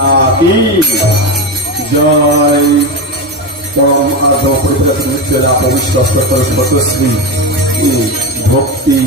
কি জয় পরম পবিত্রশ্রী ভক্তি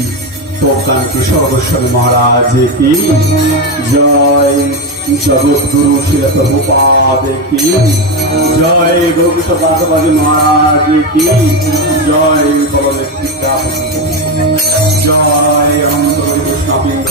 প্রজ্ঞানকে সর্বস্বামী মহারাজ কি জয় জগৎগুরু শিল প্রভুপাদ কি জয় গৌরবাজি মহারাজ কি জয় জয় অনন্তরী কৃষ্ণবৃন্দ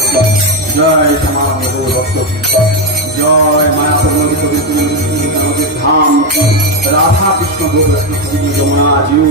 জয় সমাজ ভক্ত জয় মায়াপুর ধাম রাধা কৃষ্ণ যমুনা জিউ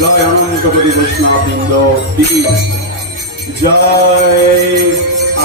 জয় অনন্ত কবি বৈষ্ণববৃন্দ জয়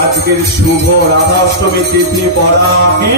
আজকের শুভ রাধাষ্টমী তিথি পড়া কি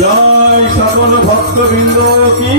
জয় সকল ভক্তবৃন্দ কি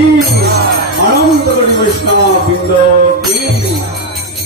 অনন্ত কবি বৈষ্ণববৃন্দ কি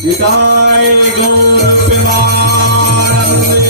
নিতাই গৌর প্রেমানন্দে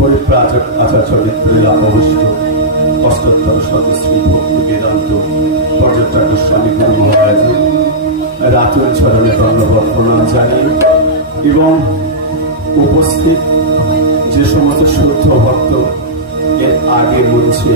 পরিপ্রাজক আচার্য অবশিষ্ট অষ্টোত্তর সদশ্রী ভক্তি বেদান্ত পর্যটক গোস্বামী গুরু মহারাজের রাতুল চরণে ধন্যবাদ প্রণাম জানিয়ে এবং উপস্থিত যে সমস্ত শুদ্ধ ভক্ত এর আগে মঞ্চে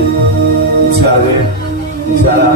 যারা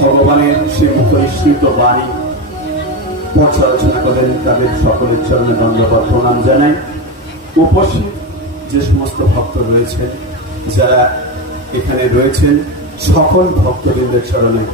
ভগবানের সে মুখনিসৃত বাণী পর্যালোচনা করেন তাদের সকলের চরণে ধন্যবাদ প্রণাম জানাই। উপস্থিত যে সমস্ত ভক্ত রয়েছেন যারা এখানে রয়েছেন সকল ভক্তবৃন্দের চরণে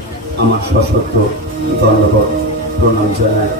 আমার সশস্ত্র ধন্যবাদ প্রণাম জানাই।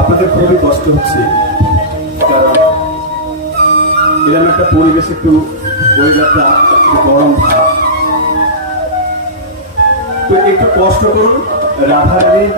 আপনাদের খুবই কষ্ট হচ্ছে কারণ এরকম একটা পরিবেশ একটু পরিবেশটা গরম ভাব, তো একটু কষ্ট করুন রাধারানীর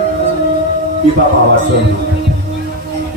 কৃপা পাওয়ার জন্য।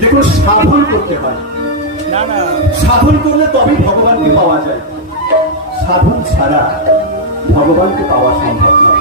দেখুন সাধন করতে হয়, সাধন করলে তবেই ভগবানকে পাওয়া যায়, সাধন ছাড়া ভগবানকে পাওয়া সম্ভব নয়।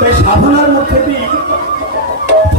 তাই সাধনার মধ্যে দিয়ে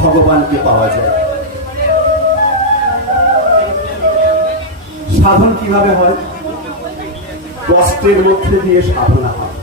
ভগবানকে পাওয়া যায়। সাধন কিভাবে হয়? কষ্টের মধ্যে দিয়ে সাধনা হয়।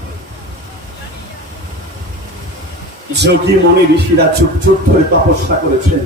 যোগী মনে ঋষিরা যুগ যুগ ধরে তপস্যা করেছেন,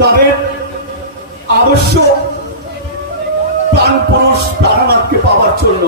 তবে আবশ্যক প্রাণ পুরুষ প্রাণনাথকে পাওয়ার জন্য।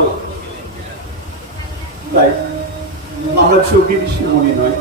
তাই আমরা যোগী ঋষি মনে নয়,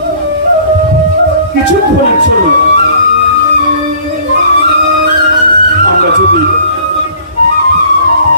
কিছুক্ষণের জন্য আমরা যদি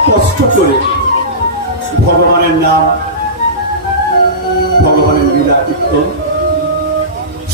কষ্ট করে ভগবানের নাম ভগবানের লীলা কীর্তন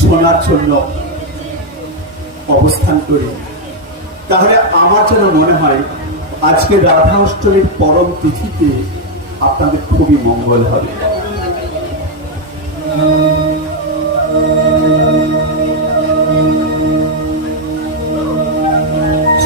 শোনার জন্য অবস্থান করি, তাহলে আমার যেন মনে হয় আজকে রাধা অষ্টমীর পরম তিথিতে আপনাদের খুবই মঙ্গল হবে।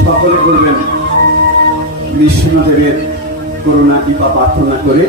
সকলে করবেন বিষ্ণুদেবের করুণা কৃপা প্রার্থনা করে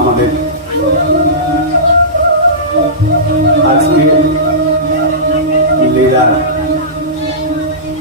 আমাদের আজকে লীলা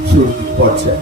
শুরু পর্যায়ে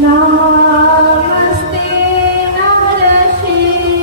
नमस्ते नरसिंहाय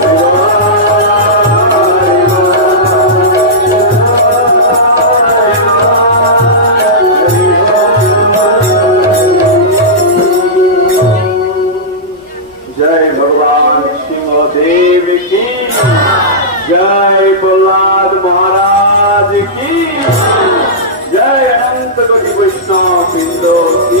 গোবিন্দ কি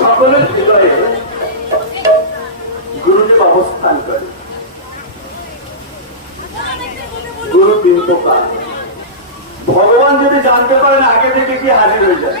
সকলের হৃদয়ে গুরুদেব অবস্থান করে। গুরু তিন প্রকার। ভগবান যদি জানতে পারেন আগে থেকে কি হাজির হয়ে যায়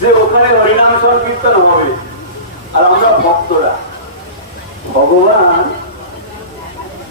যে ওখানে হরিনাম সংকীর্তন হবে, আর আমরা ভক্তরা ভগবান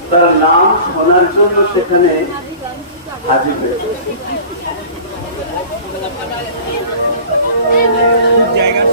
তার নাম শোনার জন্য সেখানে হাজির হয়েছে।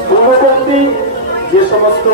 পূর্ববর্তী যে সমস্ত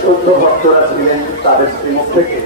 শুদ্ধ ভক্তরা ছিলেন তাদের শ্রীমুখ থেকে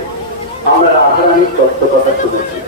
আমরা রাধারানীর তত্ত্বকথা শুনেছি,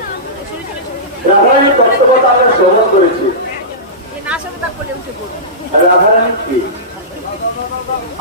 রাধারানীর তত্ত্বকথা আমরা শ্রবণ করেছি। রাধারানী কি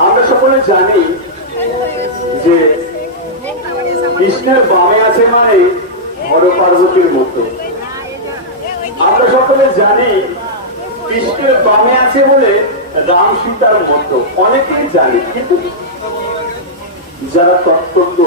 আমরা সকলে জানি যে কৃষ্ণের বামে আছে মানে হর পার্বতীর মতো। আমরা সকলে জানি কৃষ্ণের বামে আছে বলে রাম সীতার মতো, অনেকেই জানি, কিন্তু যারা তত্ত্বজ্ঞ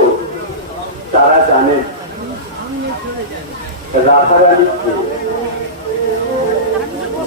তারা জানেন রাধারানী কে।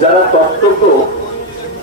যারা তত্ত্বজ্ঞ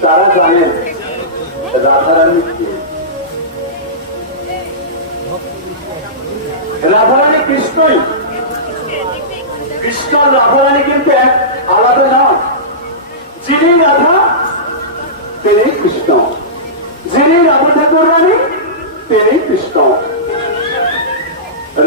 তারা জানেন রাধারানী কে। রাধারানী কৃষ্ণই। কৃষ্ণ আর রাধারানী কিন্তু এক আলাদা নয়। যিনি রাধা তিনি কৃষ্ণ, যিনি রাধা ঠাকুর রানী তিনি কৃষ্ণ।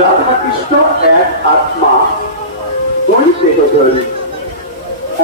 রাধা কৃষ্ণ এক আত্মা, দুই দেহধারী,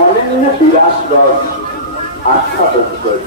অনন্য বিলাস রস আস্বাদন করি।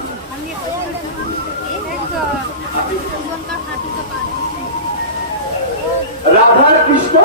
রাধার কৃষ্ণ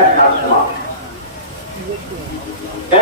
এক আত্মা।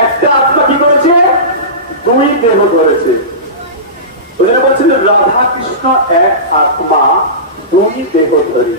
একটা আত্মা কি করেছে? দুই দেহ ধরেছে। ওখানে বলছেন রাধা কৃষ্ণ এক আত্মা, দুই দেহ ধরি।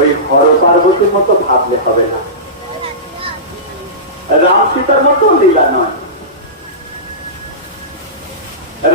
ওই হর পার্বতীর মতো ভাবলে হবে না, রাম সীতার মতো লীলা নয়।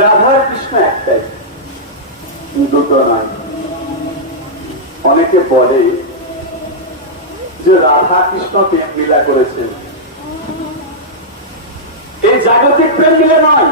রাধার কৃষ্ণ একটাই, দুটো নয়। অনেকে বলে যে রাধা কৃষ্ণ প্রেম লীলা করেছেন, এই জাগতিক প্রেম লীলা নয়।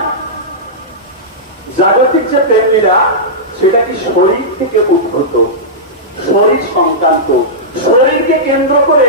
জাগতিক যে প্রেম লীলা সেটা কি শরীর থেকে উদ্ভূত, শরীর সংক্রান্ত, শরীরকে কেন্দ্র করে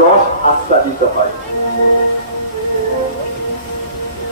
রস আস্বাদিত হয়।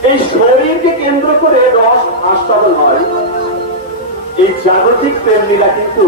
এই শরীরকে কেন্দ্র করে রস আস্বাদন হয়। এই জাগতিক প্রেম লীলা কিন্তু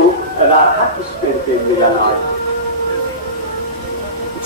রাধা কৃষ্ণের প্রেম লীলা নয়।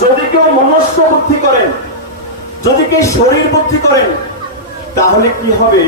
যদি কেউ মনস্য বুদ্ধি করেন, যদি কেউ শরীর বুদ্ধি করেন, তাহলে কি হবে?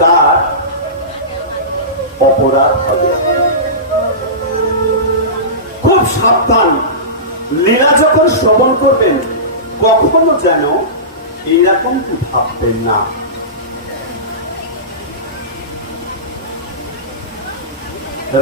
তার অপরাধ হবে। খুব সাবধান, লীলা যখন শ্রবণ করবেন কখনো যেন এইরকম কি ভাববেন না।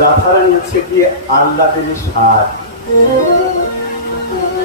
রাধারানী হচ্ছে কি আল্লাহের সার,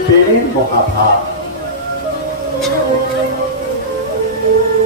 প্রেমের মহাভাব।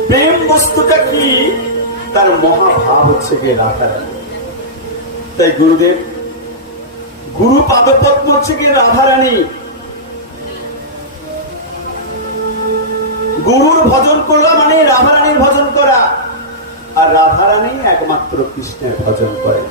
প্রেম বস্তুটা কি? তার মহাভাব হচ্ছে গিয়ে রাধারানী। তাই গুরুদেব, গুরু পাদপদ্ম হচ্ছে গিয়ে রাধারানী। গুরুর ভজন করা মানে রাধারানীর ভজন করা, আর রাধারানী একমাত্র কৃষ্ণের ভজন করেন।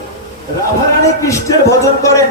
রাধারানী কৃষ্ণের ভজন করেন।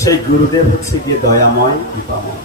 সেই গুরুদেব হচ্ছে গিয়ে দয়াময়, কৃপাময়।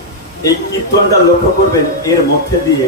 এই কীর্তনটা লক্ষ্য করবেন, এর মধ্যে দিয়ে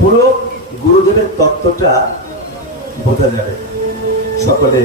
পুরো গুরুদেবের তত্ত্বটা বোঝা যাবে। সকলে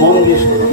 মন দিয়ে শুনুন।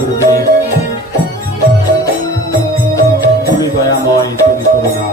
গুরুদেব, তুমি দয়াময়, তুমি করুণা।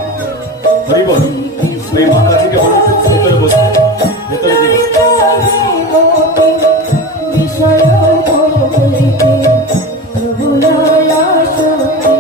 হরি বল। ওই মাতাজিকে বলো ভেতরে বসতে, ভেতরে দিয়ে বসতে। বিষয় বলিতে প্রভু দয়া শক্তি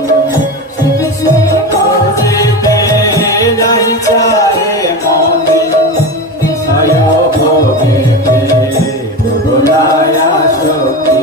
শ্রীকৃষ্ণে বসিতে নাই চাহে মনে, বিষয় ভোগিতে প্রভু দয়া শক্তি।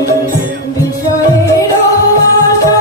বিষয়ের আশা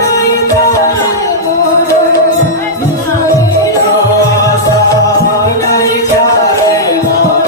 নাই তার মন, বিষয়ের আশা নাই চাহে মন,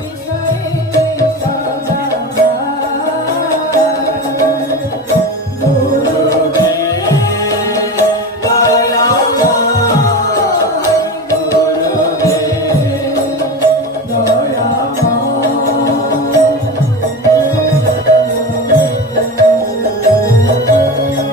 বিষয়ের সদা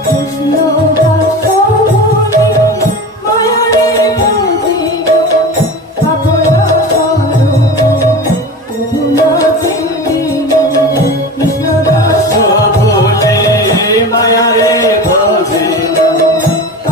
কৃষ্ণ দাস বলে মায়ারে বুঝিল আপন স্বরূপ প্রভু না চিন্তিল। কৃষ্ণ দাস ভোলে মায়ারে ভজিল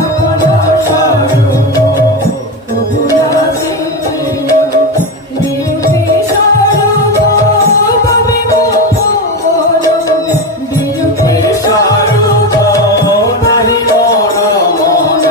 আপন স্বরূপ প্রভু না চিন্তিল। বিরূপে স্বরূপ পাবে মোহন, বিরূপে স্বরূপ নাহি মন মন।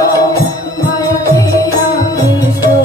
মায়া দিয়া কৃষ্ণ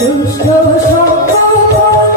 দুষ্ট সম্পদ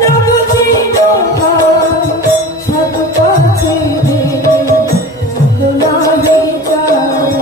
না বুঝিল ভাব, সব কাছে দেবে দোলাহি চায়।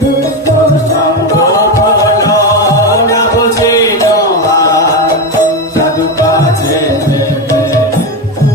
দুষ্ট সম্পদ না বুঝিল আর, সাধু কাছে যেতে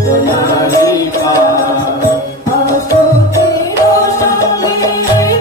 দয়ালি পার। অসুখের সঙ্গে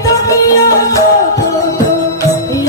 থাকিয়া সতত,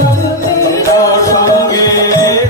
অসুখের সঙ্গে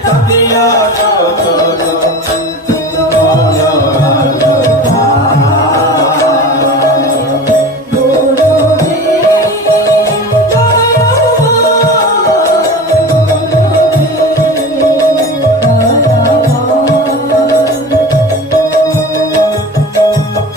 থাকিয়া সতত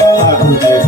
মন গুরুদেব,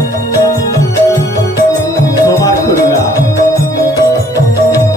তোমার করুণা,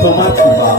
তোমার কৃপা।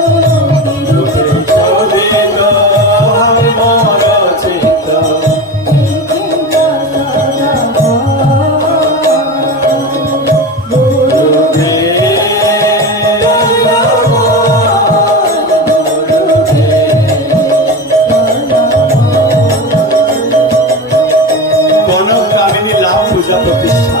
পূজা প্রতিষ্ঠা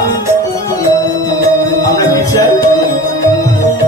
আমরা কি চাই?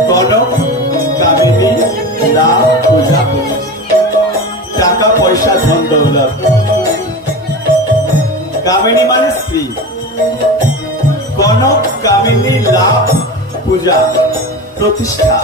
কনক কামিনী লাভ পূজা প্রতিষ্ঠা, টাকা পয়সা ধন দৌলত। কামিনী মানে স্ত্রী, কনক কামিনী লাভ পূজা প্রতিষ্ঠা।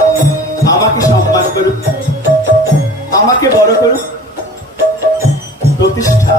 আমাকে সম্মান করুক, আমাকে বড় করুক, প্রতিষ্ঠা।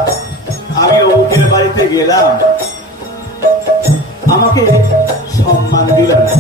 আমি অমুকের বাড়িতে গেলাম, আমাকে সম্মান দিল না,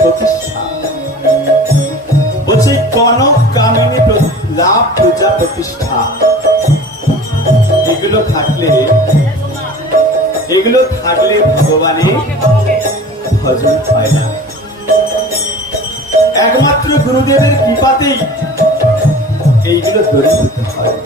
প্রতিষ্ঠা। বলছে কনক কামিনী লাভ পূজা প্রতিষ্ঠা। এগুলো থাকলে ভগবানের ভজন হয় না। একমাত্র গুরুদেবের কৃপাতেই এইগুলো দূরীভূত হয়।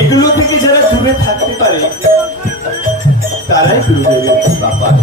এগুলো থেকে যারা দূরে থাকতে পারে তারাই গুরুদেবের কৃপা পায়।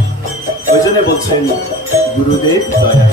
ওই জন্য বলছেন গুরুদেব দয়া।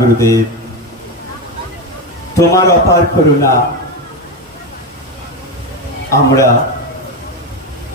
গুরুদেব, তোমার অপার করুণা আমরা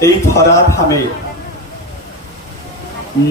এই ধরা ধামে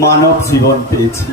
মানব জীবন পেয়েছি।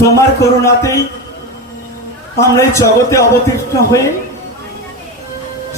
তোমার করুণাতেই আমরা এই জগতে অবতীর্ণ হয়ে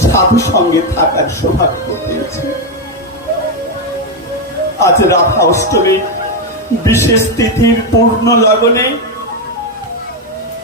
সাধু সঙ্গে থাকার সৌভাগ্য পেয়েছি। আজ রাধা অষ্টমী বিশেষ তিথির পূর্ণ লগনে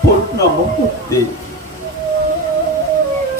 পূর্ণ মুহূর্তে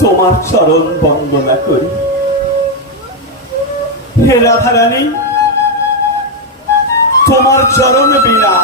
তোমার চরণ বন্দনা করি। হে রাধারানী, তোমার চরণ বিনা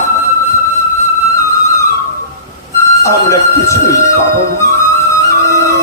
আমরা কিছুই পাব না।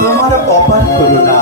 তোমার অপার করুণা,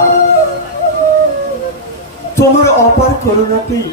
তোমার অপার করুণাতেই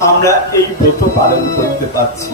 আমরা এই ব্রত পালন করতে পারছি।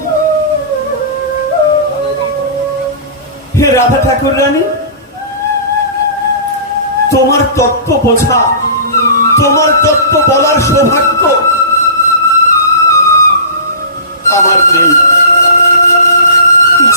হে রাধা ঠাকুর রানী, তোমার তত্ত্ব বোঝা, তোমার তত্ত্ব বলার সৌভাগ্য আমার নেই।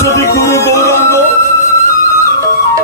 যদি গুরু গৌরাঙ্গ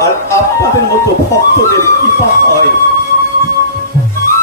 আর আপনাদের মতো ভক্তদের কৃপা হয়,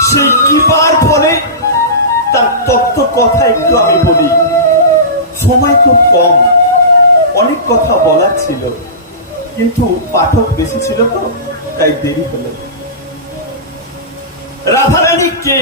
সেই কৃপার ফলে তার তত্ত্ব কথা একটু আমি বলি। সময় খুব কম, অনেক কথা বলার ছিল, কিন্তু পাঠক বেশি ছিল তো তাই দেরি হলো। রাধারানী কে?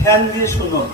ধ্যান দিয়ে শুনুন।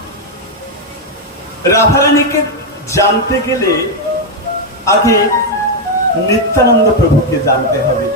রাধারানীকে জানতে গেলে আগে নিত্যানন্দ প্রভুকে জানতে হবে,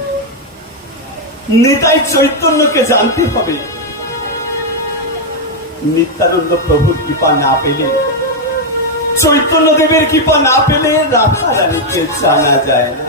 নিতাই চৈতন্যকে জানতে হবে। নিত্যানন্দ প্রভুর কৃপা না পেলে, চৈতন্য দেবের কৃপা না পেলে রাধারানীকে জানা যায় না।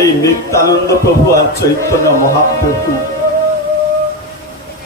এই নিত্যানন্দ প্রভু আর চৈতন্য মহাপ্রভু,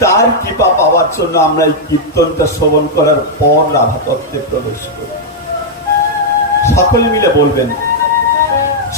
তার কৃপা পাওয়ার জন্য আমরা এই কীর্তনটা শ্রবণ করার পর রাধা তত্ত্বে প্রবেশ করি। সকলে মিলে বলবেন,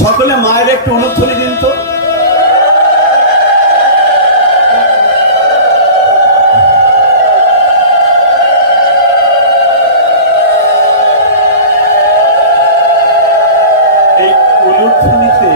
সকলে মায়ের একটু অনুধ্বনি দিন তো। এই অনুধ্বনিতে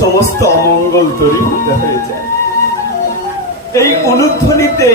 সমস্ত অমঙ্গল দূরীভূত হয়ে যায়। এই অনুধ্বনিতে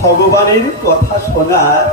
ভগবানের কথা শোনার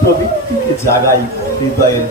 প্রবৃত্তিকে জাগাই হৃদয়ের।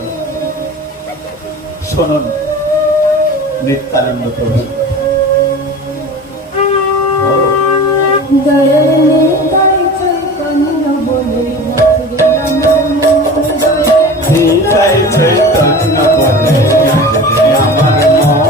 শুনুন নিত্যানন্দ প্রভু। নিতাই চৈতন্য বলে আমার মন,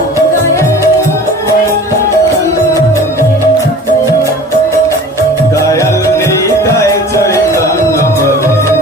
দয়াল নিতাই চৈতন্য বলে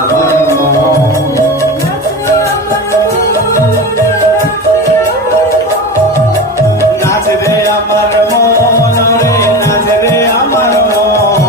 আমার মন, নাচ রে আমার মন রে, নাচ রে আমার মন,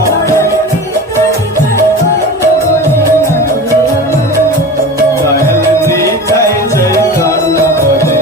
দয়াল নিতাই চৈতন্য বলে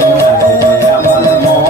আমার মন।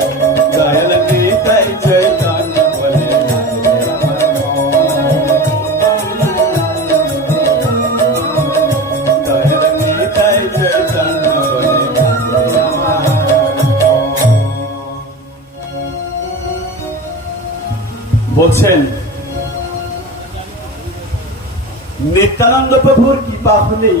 নিত্যানন্দ প্রভুর কৃপা হলেই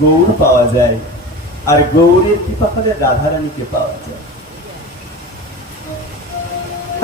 গৌর পাওয়া যায়, আর গৌরের কৃপা হলে রাধারানীকে পাওয়া যায়।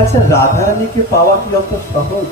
আচ্ছা, রাধারানীকে পাওয়া কি অত সহজ?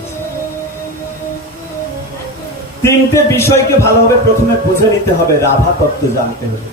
তিনটে বিষয়কে ভালোভাবে প্রথমে বুঝে নিতে হবে রাধা তত্ত্ব জানতে হবে।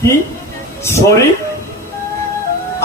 কি? শরীর,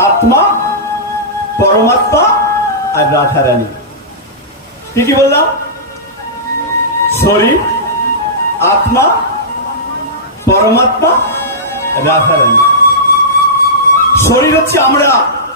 আত্মা, পরমাত্মা আর রাধারানী। কি কি বললাম? শরীর, আত্মা, পরমাত্মা, রাধারানী। শরীর হচ্ছে আমরা,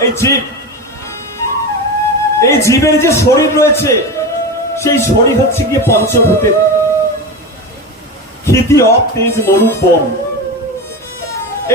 এই জীব, এই জীবের যে শরীর রয়েছে সেই শরীর হচ্ছে গিয়ে পঞ্চভূতের ক্ষিতি, অপ, তেজ, মরু, বম।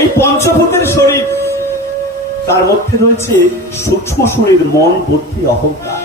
এই পঞ্চভূতের শরীর, তার মধ্যে রয়েছে সূক্ষ্ম শরীর, মন, বুদ্ধি, অহংকার।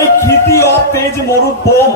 এই ক্ষিতি, অপ, তেজ, মরু, বম,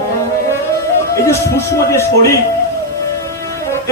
এই যে সূক্ষ্ম যে শরীর,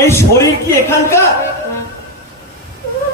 এই শরীর কি এখানকার?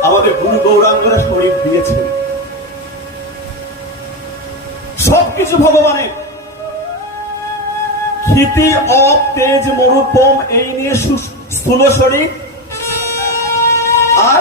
আমাদের গুরু গৌরাঙ্গরা শরীর দিয়েছেন। সবকিছু ভগবানের। ক্ষিতি, অপ, তেজ, মরু, বম, এই নিয়ে স্থূল শরীর, আর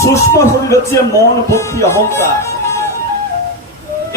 সূক্ষ্ম শরীর হচ্ছে মন, বুদ্ধি, অহংকার।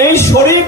এই শরীর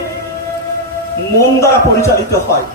মন দ্বারা পরিচালিত হয়।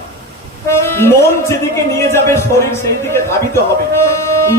মন যেদিকে নিয়ে যাবে শরীর সেই দিকে ধাবিত হবে।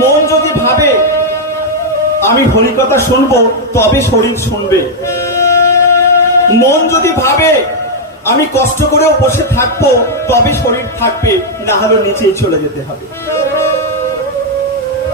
মন যদি ভাবে আমি হরিকথা শুনবো, তবে শরীর শুনবে। মন যদি ভাবে আমি কষ্ট করেও বসে থাকবো, তবে শরীর থাকবে, না হলে নিচেই চলে যেতে হবে।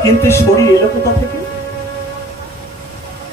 কিন্তু শরীর এলো কোথা থেকে?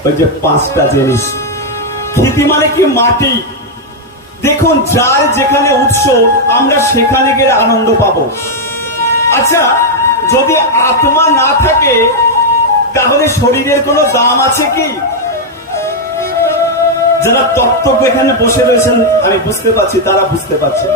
ওই যে পাঁচটা জিনিস। ক্ষিতি মানে কি? মাটি। দেখুন, যার যেখানে উৎস আমরা সেখানে গিয়ে আনন্দ পাবো। আচ্ছা, যদি আত্মা না থাকে তাহলে শরীরের কোনো দাম আছে কি? যারা তত্ত্বজ্ঞ এখানে বসে রয়েছেন আমি বুঝতে পারছি, তারা বুঝতে পারছেন।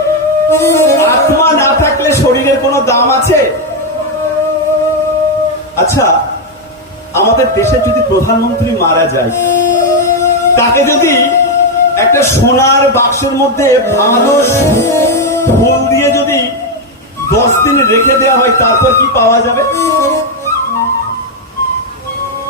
আত্মা না থাকলে শরীরের কোনো দাম আছে? আচ্ছা, আমাদের দেশে যদি প্রধানমন্ত্রী মারা যায়, তাকে যদি একটা সোনার বাক্সের মধ্যে ভালো ফুল দিয়ে যদি 10 দিন রেখে দেওয়া হয়, তারপর কি পাওয়া যাবে?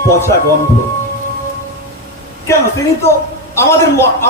পচা গন্ধ। কেন? তিনি তো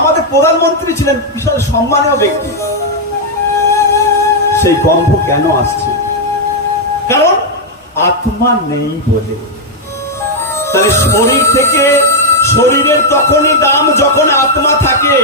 আমাদের প্রধানমন্ত্রী ছিলেন, বিশাল সম্মানীয় ব্যক্তি। সেই গন্ধ কেন আসছে? কারণ আত্মা নেই বলে। তাহলে শরীর থেকে, শরীরের তখনই দাম যখন আত্মা থাকে।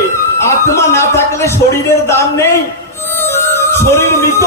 আত্মা না থাকলে শরীরের দাম নেই। শরীর মৃত,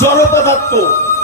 জড় পদার্থ।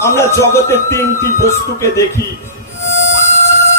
আমরা জগতের তিনটি বস্তুকে দেখি: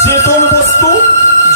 চেতন বস্তু,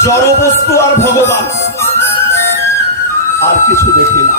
জড় বস্তু আর ভগবান। আর কিছু দেখি না।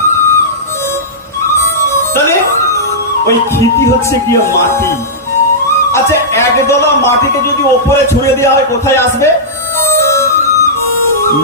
তাহলে ওই ক্ষিতি হচ্ছে গিয়ে মাটি। আচ্ছা, একদলা মাটিকে যদি ওপরে ছুঁড়ে দেওয়া হয়, কোথায় আসবে?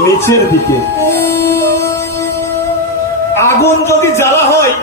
নিচের দিকে। আগুন যদি জ্বালা হয়,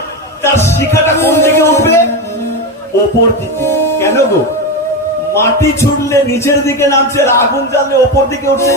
তার শিখাটা কোন দিকে উঠবে? ওপর দিকে। কেন গো? মাটি ছুটলে নিচের দিকে নামছে, আর আগুন জ্বাললে ওপর দিকে উঠছে।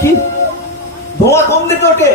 কি ধোঁয়া কোন দিকে ওঠে?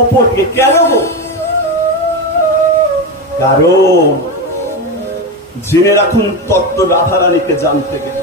ওপর দিকে। কেন গো? কারণ জেনে রাখুন, তত্ত্ব রাধারানীকে জানতে গেলে।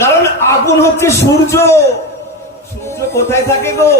কারণ আগুন হচ্ছে সূর্য। সূর্য কোথায় থাকে গো?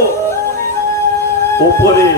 ওপরে।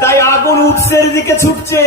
তাই আগুন উৎসের দিকে ছুটছে।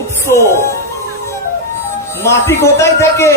উৎস। মাটি কোথায় থাকে?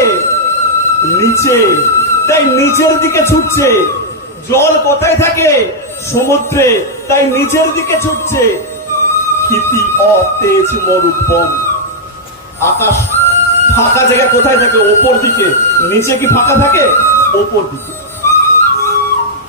নিচে। তাই নিচের দিকে ছুটছে। জল কোথায় থাকে? সমুদ্রে। তাই নিচের দিকে ছুটছে। ক্ষিতি, অপ, তেজ, মরু, বম। আকাশ ফাঁকা জায়গা কোথায় থাকে? ওপর দিকে। নিচে কি ফাঁকা থাকে? ওপর দিকে।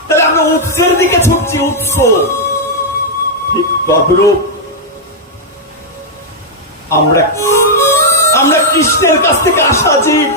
তাহলে আমরা উৎসের দিকে ছুটছি। উৎস। ঠিক তদ্রূপ আমরা কৃষ্ণের কাছ থেকে আসা জীব।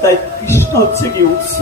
তাই কৃষ্ণ হচ্ছে কি উৎস।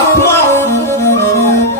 আত্মা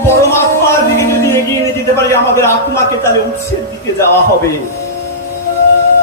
পরমাত্মার দিকে যদি এগিয়ে নিয়ে যেতে পারি আমাদের আত্মাকে, তাহলে উৎসের দিকে যাওয়া হবে।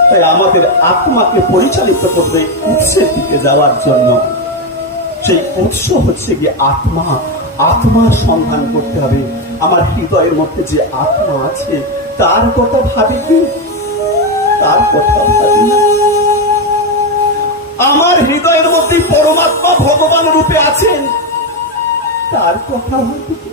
তাই আমাদের আত্মাকে পরিচালিত করবে উৎসের দিকে যাওয়ার জন্য। সেই উৎস হচ্ছে গিয়ে আত্মা। আত্মার সন্ধান করতে হবে। আমার হৃদয়ের মধ্যে যে আত্মা আছে তার কথা ভাবি কি? তার কথা ভাবি না। আমার হৃদয়ের মধ্যে পরমাত্মা ভগবান রূপে আছেন, তার কথা ভাবি কি?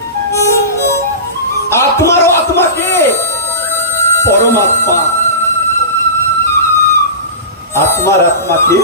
আত্মারও আত্মাকে পরমাত্মা, আত্মার আত্মাকে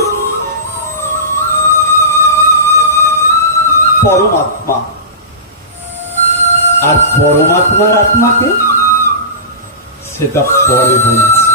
পরমাত্মা, আর পরমাত্মার আত্মাকে সেটা পরে বলছি।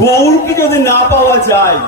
গৌরকে যদি না পাওয়া যায়,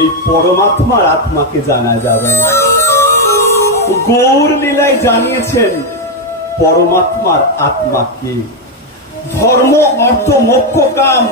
এই পরমাত্মার আত্মাকে জানা যাবে না। গৌর লীলায় জানিয়েছেন পরমাত্মার আত্মাকে। ধর্ম, অর্থ, মোক্ষ, কাম।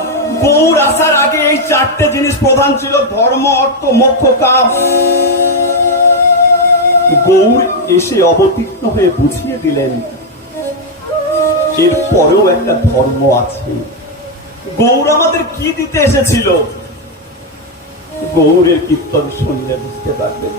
গৌর আসার আগে এই চারটে জিনিস প্রধান ছিল, ধর্ম, অর্থ, মোক্ষ, কাম। গৌর এসে অবতীর্ণ হয়ে বুঝিয়ে দিলেন এর পরেও একটা ধর্ম আছে। গৌর আমাদের কি দিতে এসেছিল? গৌরের কীর্তন শুনলে বুঝতে পারবেন।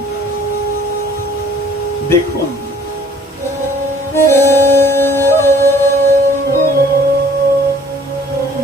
দেখুন,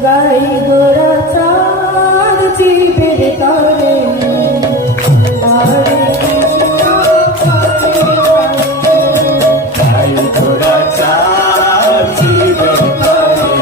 গাই গোরা চাঁদ জীবের তরে হরে কৃষ্ণ হরে হরে। গাই গোরা চাঁদ জীবের তরে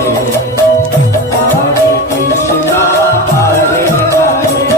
হরে কৃষ্ণ হরে হরে।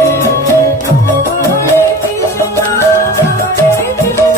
হরে কৃষ্ণ হরে কৃষ্ণ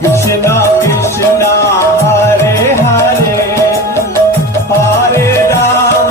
কৃষ্ণ কৃষ্ণ হরে হরে, হরে রাম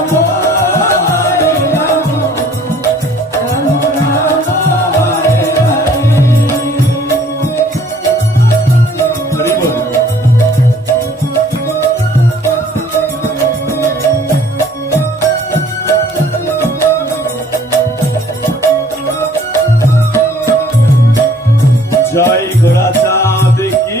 জয় গোরা চাঁদ কি।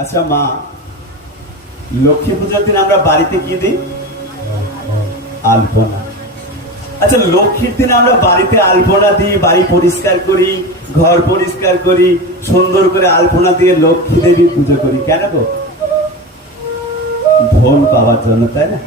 আচ্ছা মা, লক্ষ্মী পূজার দিন আমরা বাড়িতে কি দিই? আলপনা। আচ্ছা, লক্ষ্মীর দিনে আমরা বাড়িতে আলপনা দিই, বাড়ি পরিষ্কার করি, ঘর পরিষ্কার করি, সুন্দর করে আলপনা দিয়ে লক্ষ্মী দেবী পুজো করি, কেন গো? ধন পাওয়ার জন্য, তাই না?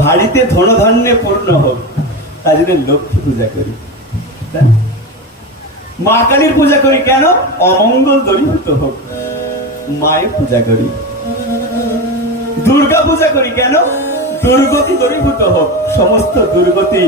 বাড়িতে ধনধান্যে পূর্ণ হোক, তাই জন্য লক্ষ্মী পূজা করি। মা কালীর পূজা করি কেন? অমঙ্গল দূরীভূত হোক, মায়ের পূজা করি। দুর্গা পূজা করি কেন? দুর্গতি দূরীভূত হোক, সমস্ত দুর্গতি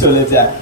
চলে যায়।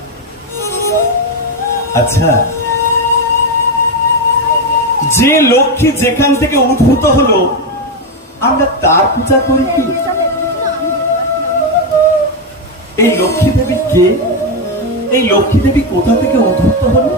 আচ্ছা, যে লক্ষ্মী যেখান থেকে উদ্ভূত হলো আমরা তার পূজা করি কি? এই লক্ষ্মী দেবী কে? এই লক্ষ্মী দেবী কোথা থেকে উদ্ভূত হলো?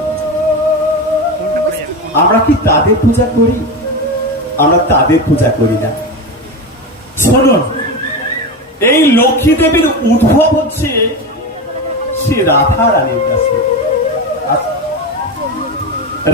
আমরা কি তাদের পূজা করি? আমরা তাদের পূজা করি না। শুনুন, এই লক্ষ্মী দেবীর উদ্ভব হচ্ছে শ্রী রাধা রানীর কাছ থেকে।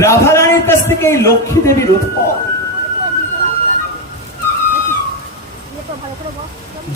রাধা রানীর কাছ থেকে এই লক্ষ্মী দেবীর উদ্ভব।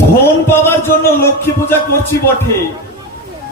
ধন পাওয়ার জন্য লক্ষ্মী পূজা করছি বটে,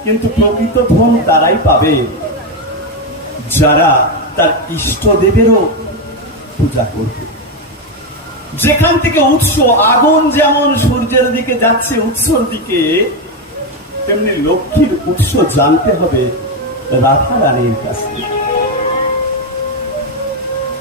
কিন্তু প্রকৃত ধন তারাই পাবে যারা তার ইষ্ট দেবেরও পূজা করবে। যেখান থেকে উৎস, আগুন যেমন সূর্যের দিকে যাচ্ছে উৎসর দিকে, তেমনি লক্ষ্মীর উৎস জানতে হবে রাধা রানীর কাছ থেকে।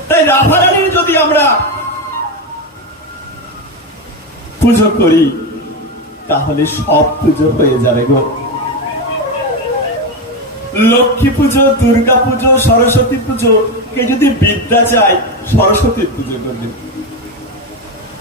তাই রাধা রানীর যদি আমরা পুজো করি তাহলে সব পুজো হয়ে যাবে গো। লক্ষ্মী পুজো, দুর্গা পুজো, সরস্বতী পুজো, কে যদি বিদ্যা চায় সরস্বতীর পুজো করবে।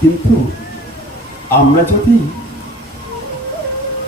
কিন্তু আমরা যদি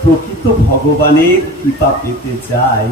প্রকৃত ভগবানের কৃপা পেতে চাই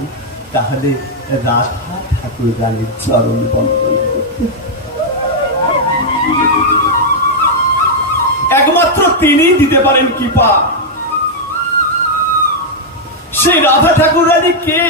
তাহলে রাধা ঠাকুর রানীর চরণ বন্দনা করতে, একমাত্র তিনিই দিতে পারেন কৃপা। সেই রাধা ঠাকুর রানী কে?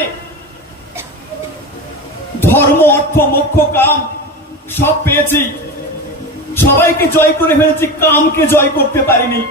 ধর্ম, অর্থ, মোক্ষ, কাম সব পেয়েছি, সবাইকে জয় করে ফেলেছি, কামকে জয় করতে পারিনি।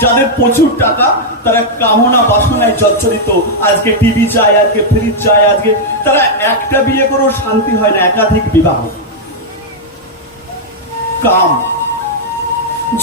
যাদের প্রচুর টাকা তারা কামনা বাসনায় জর্জরিত, আজকে টিভি চায়, আজকে ফ্রিজ চায়, আজকে তারা একটা বিয়ে করেও শান্তি হয় না, একাধিক বিবাহ। কাম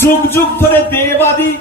যুগ যুগ ধরে দেবাদি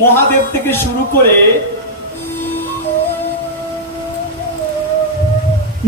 মহাদেব থেকে শুরু করে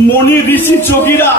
মনি ঋষি যোগীরা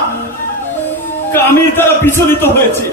কামের দ্বারা বিচলিত হয়েছে।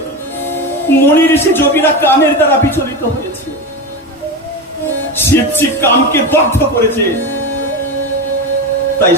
মনি ঋষি যোগীরা কামের দ্বারা বিচলিত হয়েছে। শিবজি কামকে দগ্ধ করেছে, তাই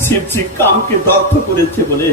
শিবজি কামকে দগ্ধ করেছে বলে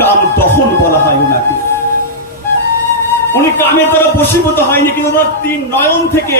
কাম দহন বলা হয় ওনাকে। উনি কামের দ্বারা বশীভূত হয়নি, কিন্তু ওনার 3 নয়ন থেকে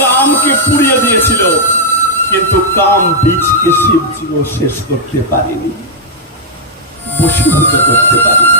কামকে পুড়িয়ে দিয়েছিল, কিন্তু কাম বীজকে শিবজিও শেষ করতে পারেনি, বশীভূত করতে পারেনি।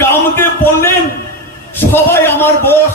কামদেব বললেন সবাই আমার বশ,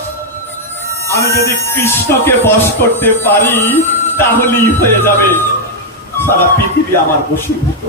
আমি যদি কৃষ্ণকে বশ করতে পারি তাহলেই হয়ে যাবে, সারা পৃথিবী আমার বশীভূত।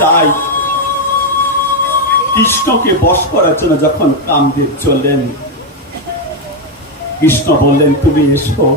তাই কৃষ্ণকে বশ করার জন্য যখন কামদেব চললেন, কৃষ্ণ বললেন তুমি এসো।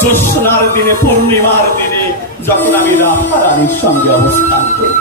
জ্যোৎস্নার দিনে, পূর্ণিমার দিনে যখন আমি রাধা রানীর সঙ্গে অবস্থান করি,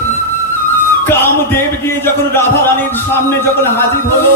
কামদেব গিয়ে যখন রাধা রানীর সামনে যখন হাজির হলো,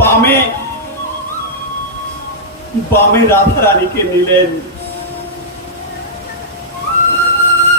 বামে বামে রাধা রানীকে নিলেন,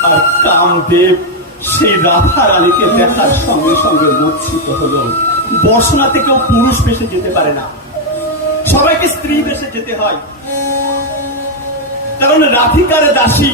আর কামদেব সেই রাধা রানীকে দেখার সঙ্গে সঙ্গে মূর্ছিত হলো। বসনাতে কেউ পুরুষ বেশে যেতে পারে না, সবাইকে স্ত্রী বেশে যেতে হয়, কারণ রাধিকার দাসী,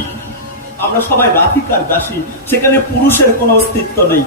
আমরা সবাই রাধিকার দাসী, সেখানে পুরুষের কোনো অস্তিত্ব নেই।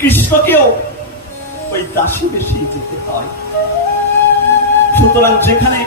কৃষ্ণকেও ওই দাসী বেশি যেতে হয়। সুতরাং যেখানে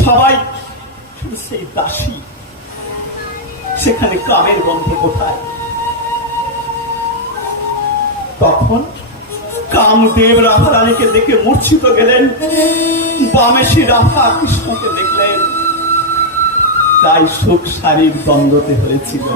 সবাই শুধু সেই দাসী, সেখানে কামের গন্ধ কোথায়? তখন কামদেব রাধারানীকে দেখে মূর্ছিত গেলেন, বামেশী রাধা কৃষ্ণকে দেখলেন, তাই সুখ শারীর দ্বন্দ্বতে হয়েছিল।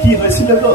কি হয়েছিল গো?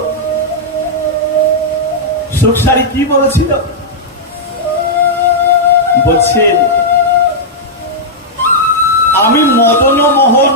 সুখ শারী কি বলেছিল? বলছেন আমি মদন মোহন,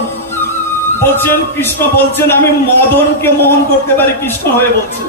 বলছেন কৃষ্ণ বলছেন আমি মদনকে মোহন করতে পারি, কৃষ্ণ হয়ে বলছেন।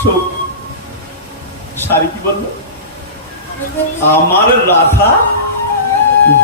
সুখ শারী কি বলল? আমার রাধা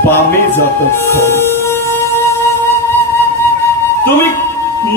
বামে যতক্ষণ, তুমি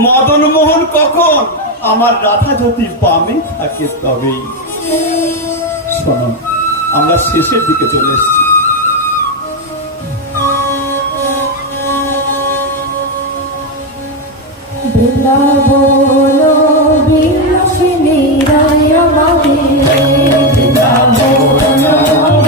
মদন মোহন কখন? আমার রাধা যদি বামে থাকে তবেই। শোনো, আমরা শেষের দিকে চলে এসেছি। বৃন্দাবন বিলাসিনী রায় আমাদের, বৃন্দাবন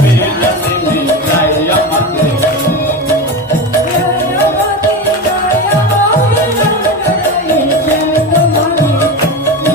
বিলাসিনী রায় আমাদের, রায় আমাদের, রায় আমাদের,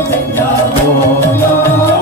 বৃন্দাবন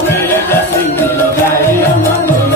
বিলাসিনী রায় আমাদের,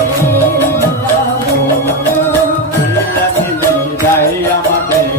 বিলাসিনী রায় আমাদের।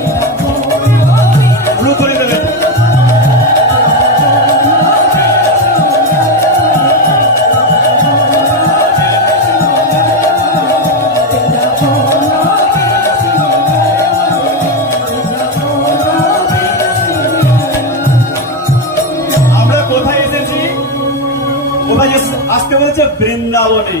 বৃন্দাবনে,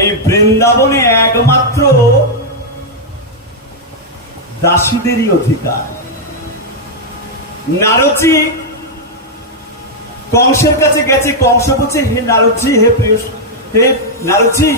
এই বৃন্দাবনে একমাত্র দাসীদেরই অধিকার। নারদজি কংসের কাছে গেছে, কংস বলছে, হে নারদজি, হে নারদজি,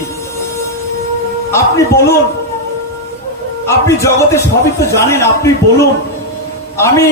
আপনি বলুন, আপনি জগতে সবই তো জানেন, আপনি বলুন, আমি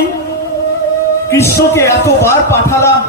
কৃষ্ণকে এতবার পাঠালাম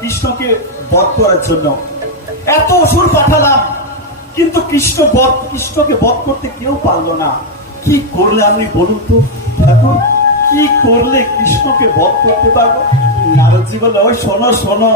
কৃষ্ণকে বধ করার জন্য, এত অসুর পাঠালাম, কিন্তু কৃষ্ণকে বধ করতে কেউ পারলো না। কি করলে আপনি বলুন তো ঠাকুর, কি করলে কৃষ্ণকে বধ করতে পারবো? নারদজি বলল, ওই শোনো শোনো,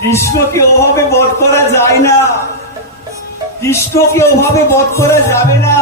কৃষ্ণকে ওভাবে বধ করা যায় না, কৃষ্ণকে ওভাবে বধ করা যাবে না।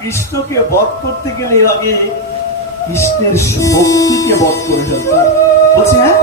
কৃষ্ণকে বধ করতে গেলে আগে কৃষ্ণের শক্তিকে বধ করে ফেলতে হবে। বলছে, হ্যাঁ,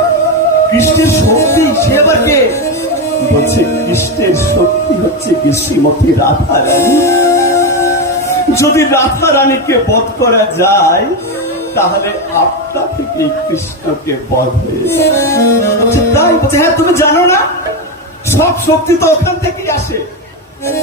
কৃষ্ণের শক্তি, সে আবার কে? বলছে, কৃষ্ণের শক্তি হচ্ছে শ্রীমতী রাধা রানী। যদি রাধা রানীকে বধ করা যায় তাহলে আপনা থেকে কৃষ্ণকে বধ হয়ে যাবে। বলছে, তাই? বলছে, হ্যাঁ, তুমি জানো না, সব শক্তি তো ওখান থেকেই আসে,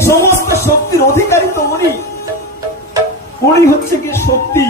সমস্ত শক্তির অধিকারী তো উনি, উনি হচ্ছে কি শক্তি,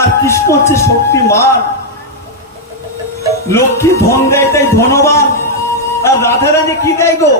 আর কৃষ্ণ হচ্ছে শক্তিমান। লক্ষ্মী ধন দেয় তাই ধনবান, আর রাধারানী কি দেয় গো?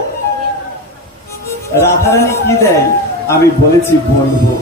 রাধারানী কি দেয়? আমি বলেছি বলবো,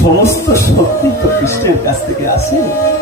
সমস্ত শক্তি তো কৃষ্ণের কাছ থেকে আসে,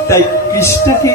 তাই কৃষ্ণকে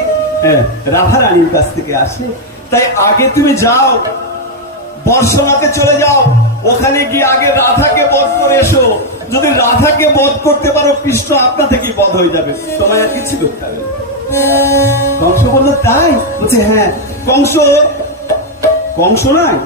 রাধারানীর কাছ থেকে আসে। তাই আগে তুমি যাও, বর্ষনাতে চলে যাও, ওখানে গিয়ে আগে রাধাকে বধ করে এসো। যদি রাধাকে বধ করতে পারো, কৃষ্ণ আপনা থেকেই বধ হয়ে যাবে, তোমায় আর কিছু করতে হবে। কংস বলল, তাই? বলছে, হ্যাঁ। কংস নয়,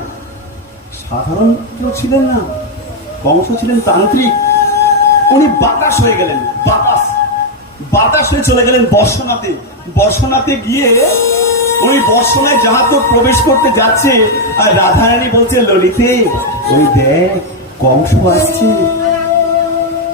সাধারণ কেউ ছিলেন না, কংস ছিলেন তান্ত্রিক। উনি বাতাস হয়ে গেলেন, বাতাস হয়ে চলে গেলেন বর্ষনাতে। বর্ষনাতে গিয়ে উনি বর্ষনায় যাহা তো প্রবেশ করতে যাচ্ছে, আর রাধারানী বলছে, ললিতে, ওই দেখ কংস আসছে,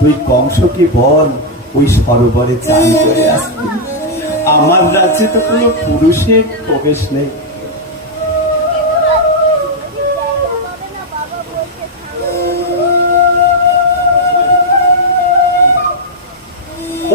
তুই কংসকে বল ওই সরোবরে চান করে আসতে, আমার রাজ্যে তো কোনো পুরুষের প্রবেশ নেই।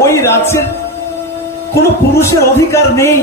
ওই রাজ্যের কোন পুরুষের অধিকার নেই,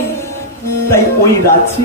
তাই ওই রাজ্যে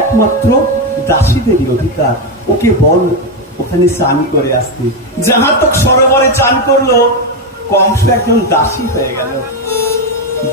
একমাত্র দাসীদেরই অধিকার। ওকে বল ওখানে চান করে আসতে। যাহা তক সরোবরে চান করলো, কংস একজন দাসী হয়ে গেল,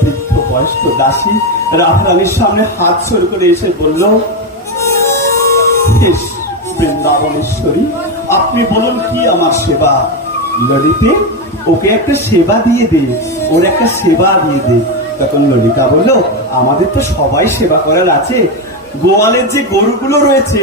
বৃদ্ধ বয়স্ক দাসী। রাধারানীর সামনে হাত জোড় করে এসে বলল, বৃন্দাবনেশ্বরী, আপনি বলুন কি আমার সেবা? ললিতে, ওকে একটা সেবা দিয়ে দে, ওর একটা সেবা দিয়ে দে। তখন ললিতা বলল, আমাদের তো সবাই সেবা করার আছে, গোয়ালের যে গরুগুলো রয়েছে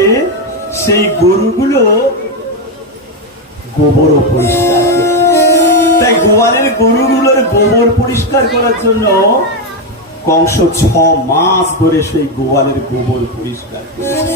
সেই গরুগুলো গোবর পরিষ্কার, তাই গোয়ালের গরুগুলোর গোবর পরিষ্কার করার জন্য কংস 6 মাস ধরে সেই গোয়ালের গোবর পরিষ্কার করেছে।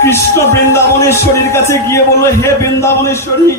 কৃষ্ণ বৃন্দাবনেশ্বরীর কাছে গিয়ে বলল, হে বৃন্দাবনেশ্বরী,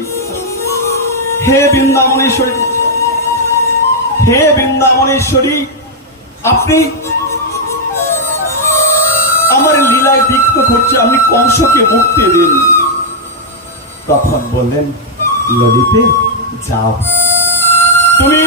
হে বৃন্দাবনেশ্বরী, হে বৃন্দাবনেশ্বরী, আপনি আমার লীলায় বিঘ্ন করছে, আপনি কংসকে মুক্তি দিন। তখন বললেন, ললিতে, যাও, তুমি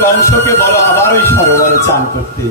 কংসকে বলো আবার ওই সরোবরে চান করতে।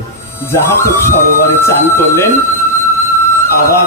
যাহা তো সরোবরে চান করলেন, আবার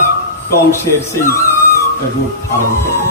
কংসের সেই রূপ ধারণ করলেন।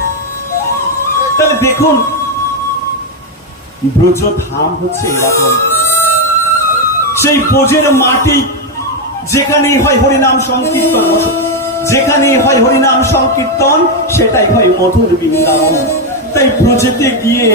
তাহলে দেখুন, ব্রজধাম হচ্ছে এরকম, সেই ব্রজের মাটি, যেখানেই হয় হরিনাম সংকীর্তন, যেখানেই হয় হরিনাম সংকীর্তন, সেটাই হয় মধুর বৃন্দাবন। তাই ব্রজেতে গিয়ে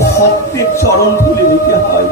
ভক্তের চরণ ধুলে নিতে হয়।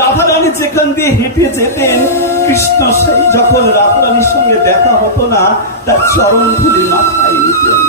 রাধারানী যেখান দিয়ে হেঁটে যেতেন, কৃষ্ণ সেই যখন রাধারানীর সঙ্গে দেখা হতো না, তার চরণ ধুলে মাথায় নিতেন।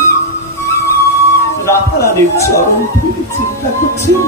রাধারানীর চরণ ধুলে চিন্তা করছেন,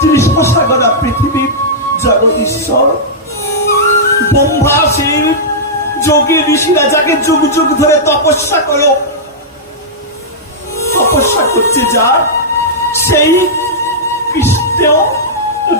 তিনি শশাগরা পৃথিবীর জগদীশ্বর। ব্রহ্মা শিব যোগী ঋষিরা যাকে যুগ যুগ ধরে তপস্যা করছে, যার সেই কৃষ্ণ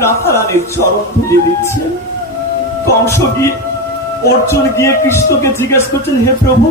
রাধারানীর চরণ ধুলে দিচ্ছেন। কংস গিয়ে অর্জুন গিয়ে কৃষ্ণকে জিজ্ঞেস করছেন, হে প্রভু,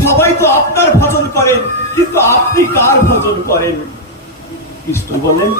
সবাই তো আপনার ভজন করেন, কিন্তু আপনি কার ভজন করেন? কৃষ্ণ বলেন,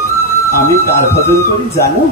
আমি কার ভজন করি জানো?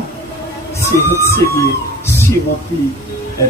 সে হচ্ছে গিয়ে শ্রীমতী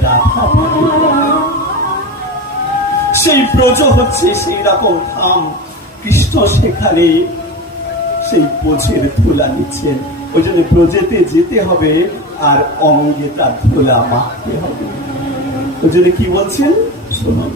রাধা। সেই ব্রজ হচ্ছে সেই রকম ধাম। কৃষ্ণ সেখানে সেই ব্রজের ধুলা নিচ্ছেন। ওই জন্য ব্রজেতে যেতে হবে আর অঙ্গে তার ধুলা মাখতে হবে। ওই জন্য কি বলছেন শুনুন,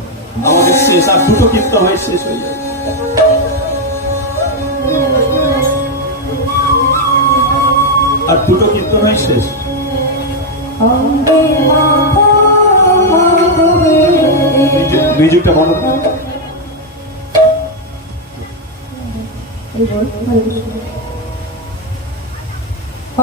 আমাদের শেষ আর দুটো কীর্তন হয়ে শেষ হয়ে যাবে। আর দুটো কীর্তন হয়ে শেষ। অঙ্গে মাখো মাখো হে মিউজিকটা বন্ধ করো।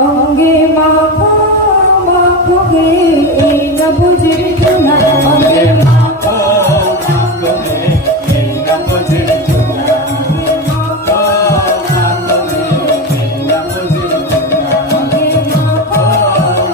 অঙ্গে মাখো মাখো হে এই না বুঝে ধুলা। অঙ্গে মাখো মাখো হে এই না বুঝে ধুলা। মাখো মাখো হে এই না বুঝে ধুলা। অঙ্গে মাখো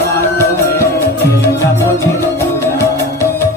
মাখো হে এই না বুঝে ধুলা।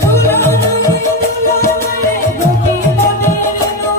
ধুলা নাই গোপী মনের নো।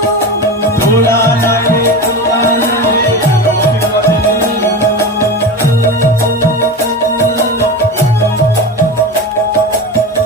ধুলা নাই রে, ধুলা নাই রে,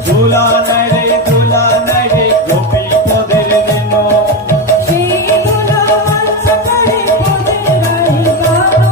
ধুলা নাই রে, ধুলা নাই রে, গোপী পদের রেণু। সেই ধুলা বাঞ্ছা করে পদের রায় গানো।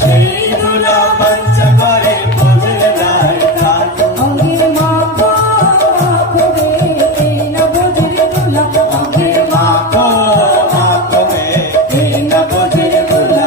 সেই ধুলা বাঞ্ছা করে পদের রায় গানো। অঙ্গে মাখো মাখো হে এই না বুঝে ধুলা। অঙ্গে মাখো মাখো হে এই না বুঝে ধুলা।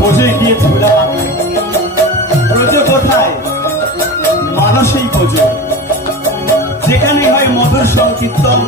ব্রজে গিয়ে ধুলা মাখবে। ব্রজ কোথায়? মানসেই ব্রজ। যেখানে হয় মধুর সংকীর্তন,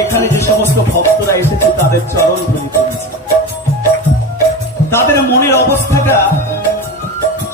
এখানে যে সমস্ত ভক্তরা এসেছে তাদের চরণ ধরে করেছে, তাদের মনের অবস্থাটা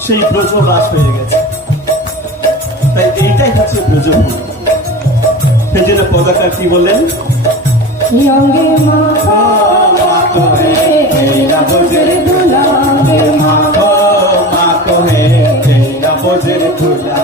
সেই ব্রজরাস হয়ে গেছে। তাই এইটাই হচ্ছে ব্রজভূমি। সেই জন্য পদাকার কি বললেন? অঙ্গে মাখো মাখো হে এই না বুঝে ধুলা। অঙ্গে মাখো মাখো হে এই না ব্রজের ধুলা।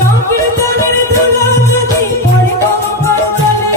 সংকীর্তনের ধুলা যদি পড়ে গঙ্গার জলে।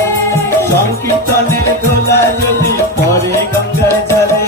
সংকীর্তনের ধুলা যদি পরে গঙ্গার জলে।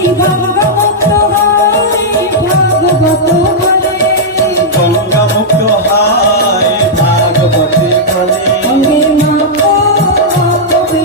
এই ভাগবত হয় ভাগবত বলে। গঙ্গা মুক্ত হয় ভাগবতী বলে। অঙ্গে মাখো মাখো হে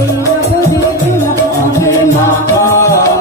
এই না বুঝে ধুলা। অঙ্গে মাখো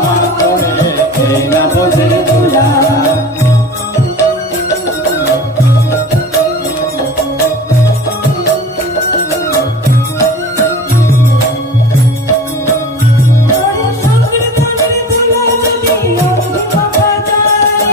মাখো হে এই না ব্রজের ধুলা। সংকীর্তনের ধুলা যদি অঙ্গে মাখা যায়।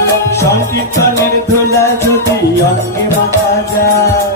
সংকীর্তনের ধুলা যদি অঙ্গে মাখা যায়।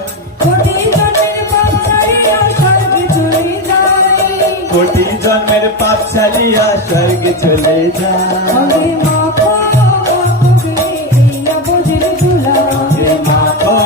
কোটি জন্মের পাপ ছাড়িয়া স্বর্গে চলে যায়। কোটি জন্মের পাপ ছাড়িয়া স্বর্গে চলে যায়। অঙ্গে মাখো মাখো হে এই না বুঝে ধুলা। হে মাখো